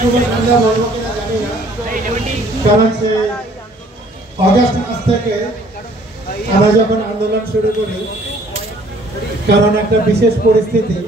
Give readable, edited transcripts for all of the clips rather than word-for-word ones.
শুভ সন্ধ্যা বলবো কিনা জানি না, কারণ সে অগাস্ট মাস থেকে আমরা যখন আন্দোলন শুরু করি, কারণ একটা বিশেষ পরিস্থিতি,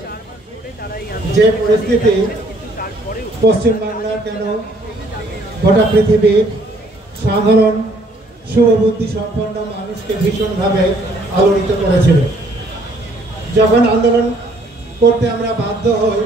যে পরিস্থিতি পশ্চিমবাংলার কেন গোটা পৃথিবীর সাধারণ শুভবুদ্ধি সম্পন্ন মানুষকে ভীষণভাবে আলোড়িত করেছিল। যখন আন্দোলন করতে আমরা বাধ্য হই,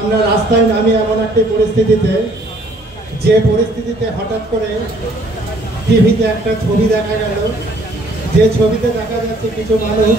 আমরা রাস্তায় নামি এমন একটি পরিস্থিতিতে, যে পরিস্থিতিতে হঠাৎ করে টিভিতে একটা ছবি দেখা গেল, যে ছবিতে দেখা যাচ্ছে কিছু মানুষ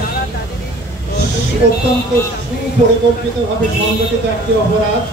অত্যন্ত সুপরিকল্পিতভাবে সংগঠিত একটি অপরাধ।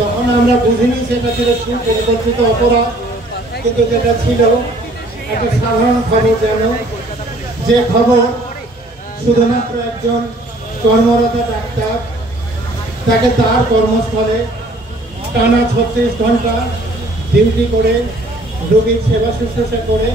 তখন আমরা বুঝিনি সেটা ছিল সুপরিকল্পিত অপরাধ, কিন্তু যেটা ছিল একটা সাধারণ খবর, যেন যে খবর শুধুমাত্র একজন কর্মরত ডাক্তার তাকে তার কর্মস্থলে টানা 36 ঘন্টা ডিউটি করে রোগীর সেবা শুশ্রূষা করে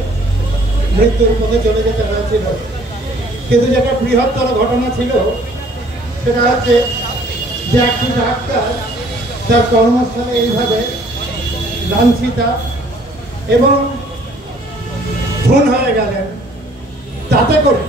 মৃত্যুর পথে চলে যেতে হয়েছিল। কিন্তু যেটা বৃহত্তর ঘটনা ছিল সেটা হচ্ছে যে একটি ডাক্তার তার কর্মস্থলে এইভাবে লাঞ্ছিতা এবং খুন হয়ে গেলেন। তাতে করে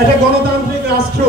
একটা গণতান্ত্রিক রাষ্ট্র,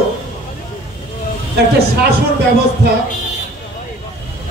একটা শাসন ব্যবস্থা,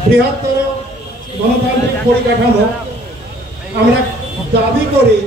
বৃহত্তর গণতান্ত্রিক পরিকাঠামো, আমরা দাবি করি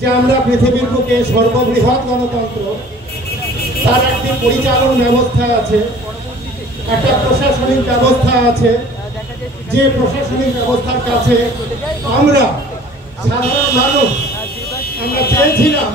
যে আমরা পৃথিবীর বুকে সর্ববৃহৎ গণতন্ত্র, তার একটি পরিচালন ব্যবস্থা আছে, একটা প্রশাসনিক ব্যবস্থা আছে, যে প্রশাসনিক ব্যবস্থার কাছে আমরা সাধারণ মানুষ আমরা চেয়েছিলাম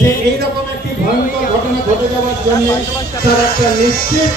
যে এইরকম একটি ভয়ঙ্কর ঘটনা ঘটে যাওয়ার জন্য তার একটা নিশ্চিত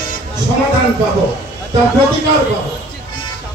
সমাধান পাবো, তার প্রতিকার পাবো।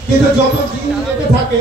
কিন্তু যত দিন যেতে থাকে,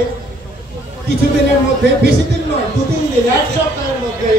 কিছুদিনের মধ্যে, বেশি দিন নয়, 2-3 দিন, 1 সপ্তাহের মধ্যে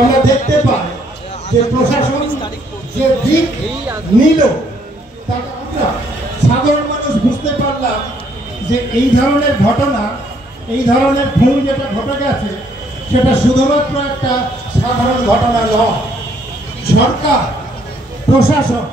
আমরা দেখতে পাই যে প্রশাসন যে দিক নিল, তাতে আমরা সাধারণ মানুষ বুঝতে পারলাম যে এই ধরনের ঘটনা, এই ধরনের ভুল যেটা ঘটে গেছে, সেটা শুধুমাত্র একটা সাধারণ ঘটনা নয়। সরকার, প্রশাসন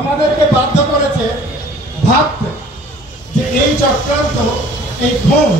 আমাদেরকে বাধ্য করেছে ভাবতে যে এই চক্রান্ত, এই খুন,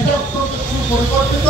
এটা পরিকল্পিত।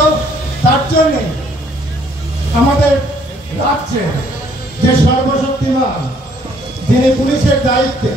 তার জন্যে আমাদের রাজ্যে যে সর্বশক্তিমান, যিনি পুলিশের দায়িত্বে,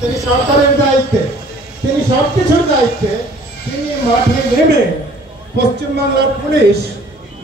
তিনি সরকারের দায়িত্বে, তিনি সবকিছুর দায়িত্বে, তিনি মাঠে নেমে পশ্চিমবাংলার পুলিশ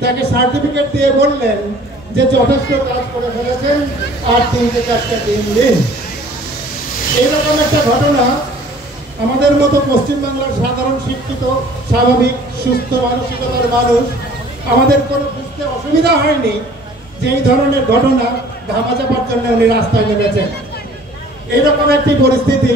তাকে সার্টিফিকেট দিয়ে বললেন যে যথেষ্ট কাজ করে ফেলেছেন, আর 3-4টা দিন দিন। এইরকম একটা ঘটনা আমাদের মতো পশ্চিমবাংলার সাধারণ শিক্ষিত, স্বাভাবিক, সুস্থ মানসিকতার মানুষ, আমাদের কোনো বুঝতে অসুবিধা হয়নি যে এই ধরনের ঘটনা ধামাচাপার জন্য উনি রাস্তায় নেমেছেন। এইরকম একটি পরিস্থিতি,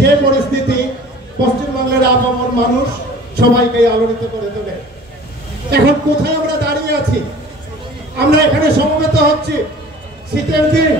যে পরিস্থিতি পশ্চিমবাংলার আপামর মানুষ সবাইকে আলোড়িত করে তোলে। এখন কোথায় আমরা দাঁড়িয়ে আছি? আমরা এখানে সমবেত হচ্ছি, শীতের দিন,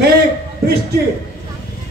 মেঘ, বৃষ্টি,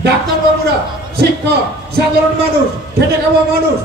ডাক্তারবাবুরা, শিক্ষক, সাধারণ মানুষ, খেটে খাওয়া মানুষ,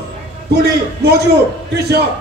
কুলি, মজুর, কৃষক,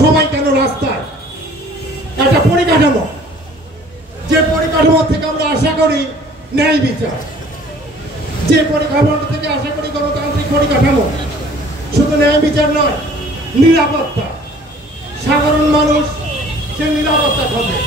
সবাই কেন রাস্তায়? একটা পরিকাঠামো, যে পরিকাঠামো থেকে আমরা আশা করি ন্যায় বিচার, যে পরিকাঠামো থেকে আশা করি গণতান্ত্রিক পরিকাঠামো, শুধু ন্যায় বিচার নয়, নিরাপত্তা। সাধারণ মানুষ সে নিরাপত্তা খোঁজে।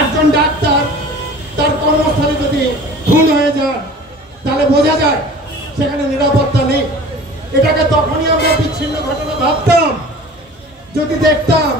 একজন ডাক্তার তার কর্মস্থলে যদি খুন হয়ে যায়, তাহলে বোঝা যায় সেখানে নিরাপত্তা নেই। এটাকে তখনই আমরা বিচ্ছিন্ন ঘটনা ভাবতাম যদি দেখতাম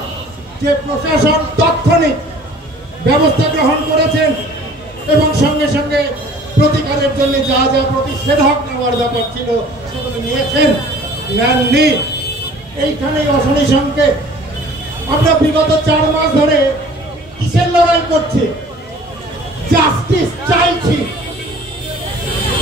যে প্রশাসন তাৎক্ষণিক ব্যবস্থা গ্রহণ করেছেন এবং সঙ্গে সঙ্গে প্রতিকারের জন্য যা যা প্রতিষেধক নেওয়ার ব্যাপার ছিল সেগুলো নিয়েছেন, নেননি। এইখানেই অশনি সংকেত। আমরা বিগত 4 মাস ধরে কিসের লড়াই করছি? জাস্টিস চাইছি।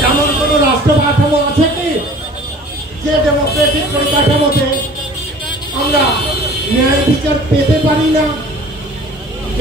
এমন কোন রাষ্ট্র কাঠামো আছে কি যে ডেমোক্রেটিক পরিকাঠামোতে আমরা ন্যায় বিচার পেতে পারি না?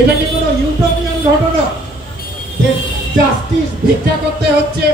এটা কি কোনো ইউটোপিয়ান ঘটনা? জাস্টিস ভিক্ষা করতে হচ্ছে,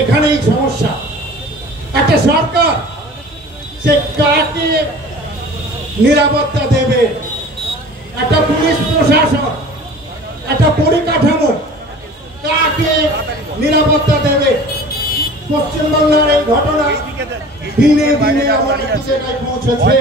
এখানেই সমস্যা। একটা সরকার সে কাকে নিরাপত্তা দেবে? একটা পুলিশ প্রশাসন, একটা পরিকাঠামো কাকে নিরাপত্তা দেবে? পশ্চিমবাংলার এই ঘটনা দিনে দিনে আমার একটি জায়গায় পৌঁছেছে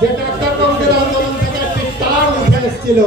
যে ডাক্তারবাবুদের আন্দোলন থেকে একটি তার উঠে এসেছিল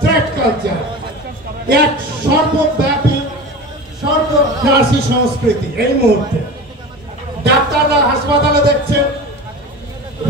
থ্রেট কালচার, এক সর্বব্যাপী সর্বগ্রাসী সংস্কৃতি। এই মুহূর্তে ডাক্তাররা হাসপাতালে দেখছেন,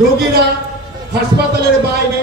রোগীরা হাসপাতালের বাইরে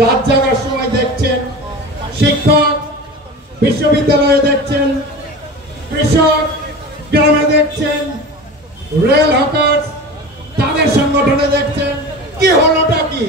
রাত জাগার সময় দেখছেন, শিক্ষক বিশ্ববিদ্যালয়ে দেখছেন, কৃষক গ্রামে দেখছেন, রেল হকার্স তাদের সংগঠনে দেখছেন। কি হলোটা কি?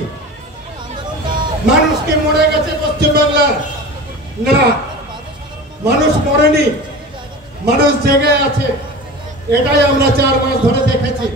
মানুষ কি মরে গেছে পশ্চিমবাংলার? না, মানুষ মরেনি, মানুষ জেগে আছে। এটাই আমরা 4 মাস ধরে দেখেছি।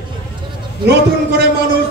নতুন করে মানুষ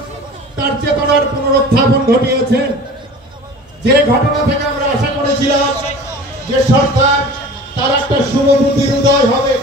তার চেতনার পুনরুত্থাপন ঘটিয়েছেন। যে ঘটনা থেকে আমরা আশা করেছিলাম যে সরকার তার একটা শুভবুদ্ধির উদয় হবে,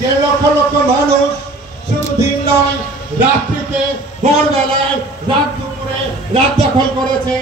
যে লক্ষ লক্ষ মানুষ শুধু দিন নয় রাত্রিতে ভোরবেলায় রাত দুপুরে রাত দখল করেছে,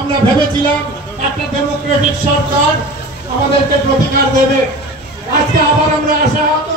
আমরা ভেবেছিলাম একটা ডেমোক্রেটিক সরকার আমাদেরকে প্রতিকার দেবে। আজকে আবার আমরা আশাহত,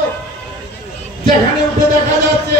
যেখানে উঠে দেখা যাচ্ছে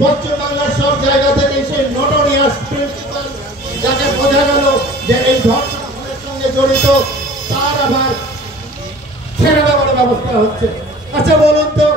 পশ্চিমবাংলার সব জায়গা থেকে সেই নোটোরিয়াস প্রিন্সিপাল যাকে বোঝা গেল যে এই ধর্ষণের সঙ্গে জড়িত, তার আবার ছেড়ে দেওয়ার ব্যবস্থা হচ্ছে। আচ্ছা বলুন তো,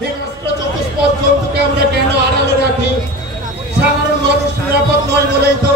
হিংস্র চতুষ্পদ জন্তুকে আমরা কেন আড়ালে রাখি? সাধারণ মানুষ নিরাপদ নয় বলেই তো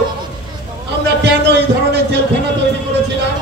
আমরা কেন এই ধরনের জেলখানা তৈরি করেছিলাম।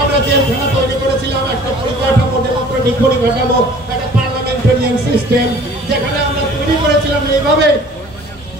আমরা জেলখানা তৈরি করেছিলাম একটা পরিকাঠামো, ডেমোক্রেটিক পরিকাঠামো, একটা পার্লামেন্টারিয়ান সিস্টেম, যেখানে আমরা তৈরি করেছিলাম এইভাবে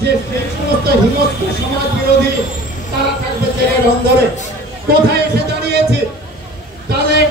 যে সেই সমস্ত হিংস্র সমাজ বিরোধী তারা থাকবে জেলের অন্দরে। কোথায় এসে দাঁড়িয়েছে? তাদের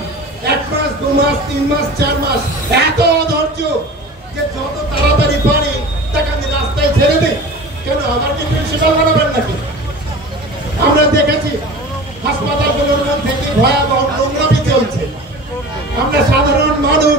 1 মাস 2 মাস 3 মাস 4 মাস এত অধৈর্য যে যত তাড়াতাড়ি পারি তাকে আমি রাস্তায় ছেড়ে দিই। কেন, আবার কি প্রিন্সিপাল বানাবেন নাকি? আমরা দেখেছি হাসপাতালগুলোর মধ্যে কি ভয়াবহ নোংরামি চলছে। আমরা সাধারণ মানুষ,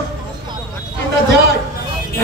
আমরা যাই,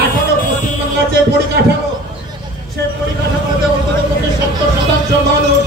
এখনো পশ্চিমবাংলার যে পরিকাঠামো, সেই পরিকাঠামোতে অন্ততপক্ষে 70% মানুষ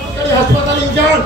সরকারি হাসপাতালে যান।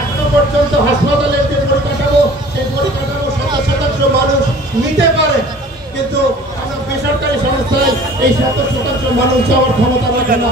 এখনো পর্যন্ত হাসপাতালের যে পরিকাঠামো, সেই পরিকাঠামো 70% মানুষ নিতে পারে, কিন্তু আমরা বেসরকারি সংস্থায় এই 70% মানুষ যাওয়ার ক্ষমতা রাখে না।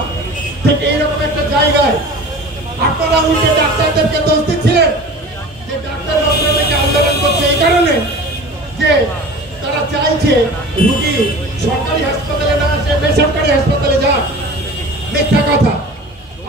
ঠিক এইরকম একটা জায়গায় আপনারা উল্টে ডাক্তারদেরকে দোষ দিচ্ছিলেন যে ডাক্তার বাবুদেরকে আন্দোলন করছে এই কারণে যে তারা চাইছে রুগী সরকারি হাসপাতালে না আসে বেসরকারি হাসপাতালে যান। মিথ্যা কথা।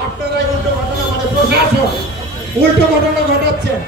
আপনারাই উল্টো ঘটনা, মানে প্রশাসন উল্টো ঘটনা ঘটাচ্ছেন।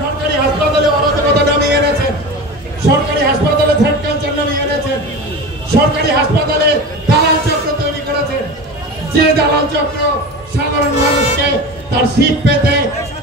সরকারি হাসপাতালে অরাজকতা নামিয়ে এনেছেন, সরকারি হাসপাতালে থ্রেট কালচার নামিয়ে এনেছেন, সরকারি হাসপাতালে দালাল চক্র তৈরি করেছেন। যে দালাল চক্র সাধারণ মানুষকে তার সিট পেতে,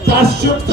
তার সুস্থ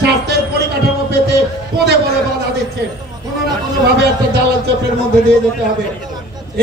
স্বাস্থ্যের পরিকাঠামো পেতে পদে পদে বাধা দিচ্ছে। কোনো না কোনো ভাবে একটা দালাল চক্রের মধ্যে দিয়ে যেতে হবে।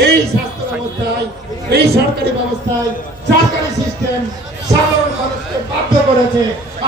এই স্বাস্থ্য ব্যবস্থায়, এই সরকারি ব্যবস্থায়, সরকারি সিস্টেম সাধারণ মানুষকে বাধ্য করেছে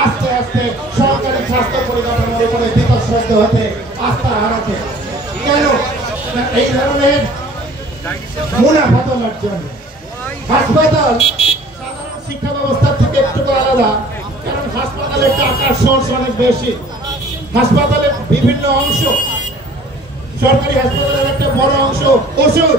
আস্তে আস্তে সরকারি স্বাস্থ্য পরিকাঠামোর উপরে বিতশ্রদ্ধ হতে, আস্থা হারাতে। কেন? এই ধরনের মুনাফা তোলার জন্য। হাসপাতাল সাধারণ শিক্ষা ব্যবস্থার থেকে একটু আলাদা, কারণ হাসপাতালের টাকার সোর্স অনেক বেশি। হাসপাতালের বিভিন্ন অংশ, সরকারি হাসপাতালের একটা বড় অংশ ওষুধ,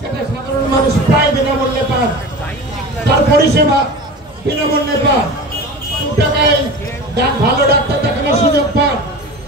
যেটা সাধারণ মানুষ প্রায় বিনামূল্যে পান, তার পরিষেবা বিনামূল্যে পান, 2 টাকায় ভালো ডাক্তার দেখানোর সুযোগ পান।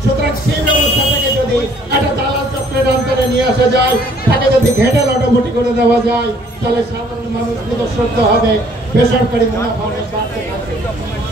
সুতরাং সেই ব্যবস্থা থেকে যদি একটা দালাল চক্রের অন্তরে নিয়ে আসা যায়, তাকে যদি ঘেটে লটামটি করে দেওয়া যায়, তাহলে সাধারণ মানুষ বিতশ্রদ্ধ হবে, বেসরকারি মুনাফা অনেক বাড়তে থাকবে।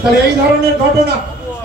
তাহলে এই ধরনের ঘটনা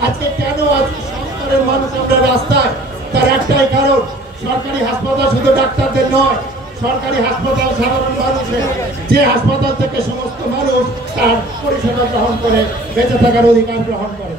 আজকে কেন আজকে সংস্কারের মানুষ আমরা রাস্তায়, তার একটাই কারণ, সরকারি হাসপাতাল শুধু ডাক্তারদের নয়, সরকারি হাসপাতাল সাধারণ মানুষের, যে হাসপাতাল থেকে সমস্ত মানুষ তার পরিষেবা গ্রহণ করে বেঁচে থাকার অধিকার গ্রহণ করে।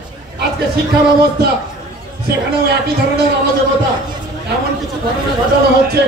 আজকে শিক্ষা ব্যবস্থা, সেখানেও একই ধরনের অরাজকতা। এমন কিছু ঘটনা ঘটানো হচ্ছে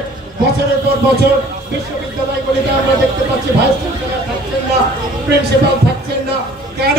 বছরের পর বছর। বিশ্ববিদ্যালয়গুলিতে আমরা দেখতে পাচ্ছি ভাইস চ্যান্সেলর থাকছেন না, প্রিন্সিপাল থাকছেন না। কেন?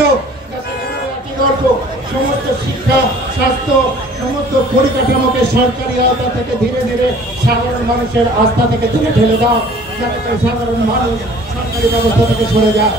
একই গল্প। সমস্ত শিক্ষা, স্বাস্থ্য, সমস্ত পরিকাঠামোকে সরকারি আওতা থেকে ধীরে ধীরে সাধারণ মানুষের আস্থা থেকে তুলে ঠেলে দাও, যাতে সাধারণ মানুষ সরকারি ব্যবস্থা থেকে সরে যায়।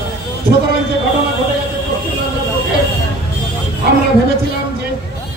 সুতরাং যে ঘটনা ঘটে গেছে পশ্চিমবঙ্গের বুকে, আমরা ভেবেছিলাম যে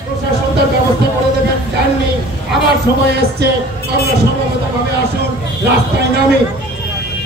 প্রশাসন তার ব্যবস্থা করে দেবেন, দেননি। আবার সময় এসছে, আমরা সমবেতভাবে আসুন রাস্তায় নামি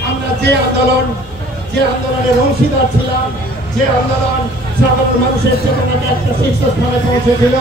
আমরা যে আন্দোলনের অংশীদার ছিলাম, যে আন্দোলন সাধারণ মানুষের চেতনাকে একটা শীর্ষস্থানে পৌঁছেছিল,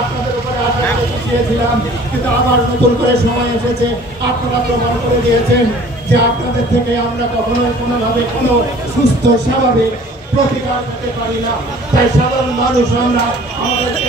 আপনাদের উপরে আশা চেয়েছিলাম, কিন্তু আবার নতুন করে সময় এসেছে। আপনারা প্রমাণ করে দিয়েছেন যে আপনাদের থেকে আমরা কখনোই কোনোভাবে কোনো সুস্থ স্বাভাবিক প্রতিকার পেতে পারি না। তাই সাধারণ মানুষ আমরা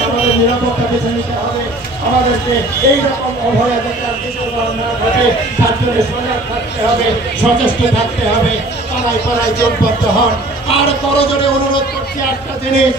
আমাদের নিরাপত্তা বেছে নিতে হবে, আমাদেরকে এইরকম অভয়া যাতে আর কিছু না ঘটে তার জন্য সজাগ থাকতে হবে, সচেষ্ট থাকতে হবে, পাড়ায় পাড়ায় জোটবদ্ধ হন। আর করজোরে অনুরোধ করছি একটা জিনিস,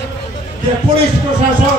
যে পুলিশ প্রশাসন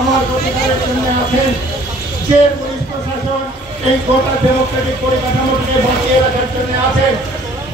আমার প্রতিকারের জন্য আছেন, যে পুলিশ প্রশাসন এই গোটা ডেমোক্রেটিক পরিকাঠামোকে বাঁচিয়ে রাখার জন্য আছেন,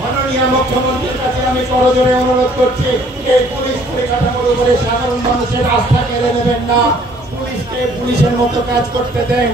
মাননীয় মুখ্যমন্ত্রীর কাছে আমি করজোরে অনুরোধ করছি, এই পুলিশ পরিকাঠামোর উপরে সাধারণ মানুষের আস্থা কেড়ে নেবেন না। পুলিশকে পুলিশের মতো কাজ করতে দেন।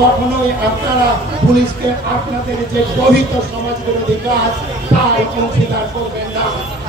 কখনোই আপনারা পুলিশকে আপনাদের যে গভীর সমাজ বিরোধী কাজ তার অংশীদার করবেন না,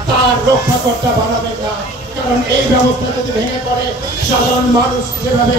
তার রক্ষাকর্তা বানাবেন না। কারণ এই ব্যবস্থা যদি ভেঙে পড়ে, সাধারণ মানুষ যেভাবে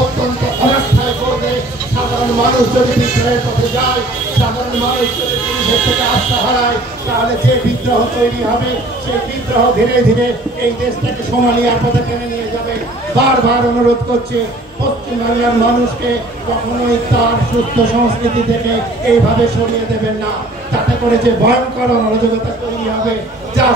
অত্যন্ত অনাস্থায় করবে, সাধারণ মানুষ যদি বিদ্রোহের পথে যায়, সাধারণ মানুষ যদি পুলিশের থেকে আস্থা হারায়, তাহলে যে বিদ্রোহ তৈরি হবে সেই বিদ্রোহ ধীরে ধীরে এই দেশটাকে সোমালিয়ার পথে টেনে নিয়ে যাবে। বারবার অনুরোধ করছে, পশ্চিমবাংলার মানুষকে কখনোই তার সুস্থ সংস্কৃতি থেকে এইভাবে সরিয়ে দেবেন না। তাতে করে যে ভয়ঙ্কর অরাজকতা তৈরি হবে, যা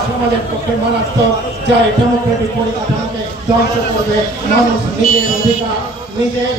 সমাজের পক্ষে মারাত্মক, যা ডেমোক্রেটিক পরিকাঠামোকে ধ্বংস করবে। মানুষ নিজের অধিকার, নিজের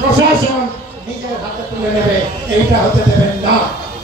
প্রশাসন নিজের হাতে তুলে নেবে, এইটা হতে দেবেন না।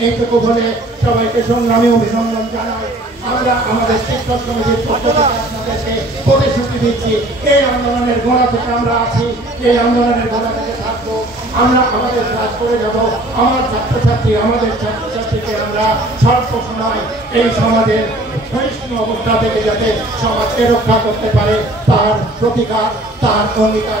এইটুকু বলে সবাইকে সংগ্রামী অভিনন্দন জানাই। আমরা আমাদের শিক্ষক সমিতির পক্ষ থেকে আপনাদেরকে প্রতিশ্রুতি দিচ্ছি, এই আন্দোলনের গোড়া থেকে আমরা আছি, এই আন্দোলনের গোড়া থেকে থাকবো। আমরা আমাদের কাজ করে যাব। আমার ছাত্রছাত্রী, আমাদের ছাত্রছাত্রীকে আমরা স্বল্প সময় এই সমাজের সহিষ্ণু অবস্থা থেকে যাতে সমাজকে রক্ষা করতে পারে, তার প্রতিকার, তার অঙ্গীকার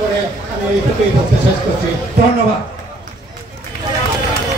করে আমি এইটুকুই বলতে শেষ করছি। ধন্যবাদ।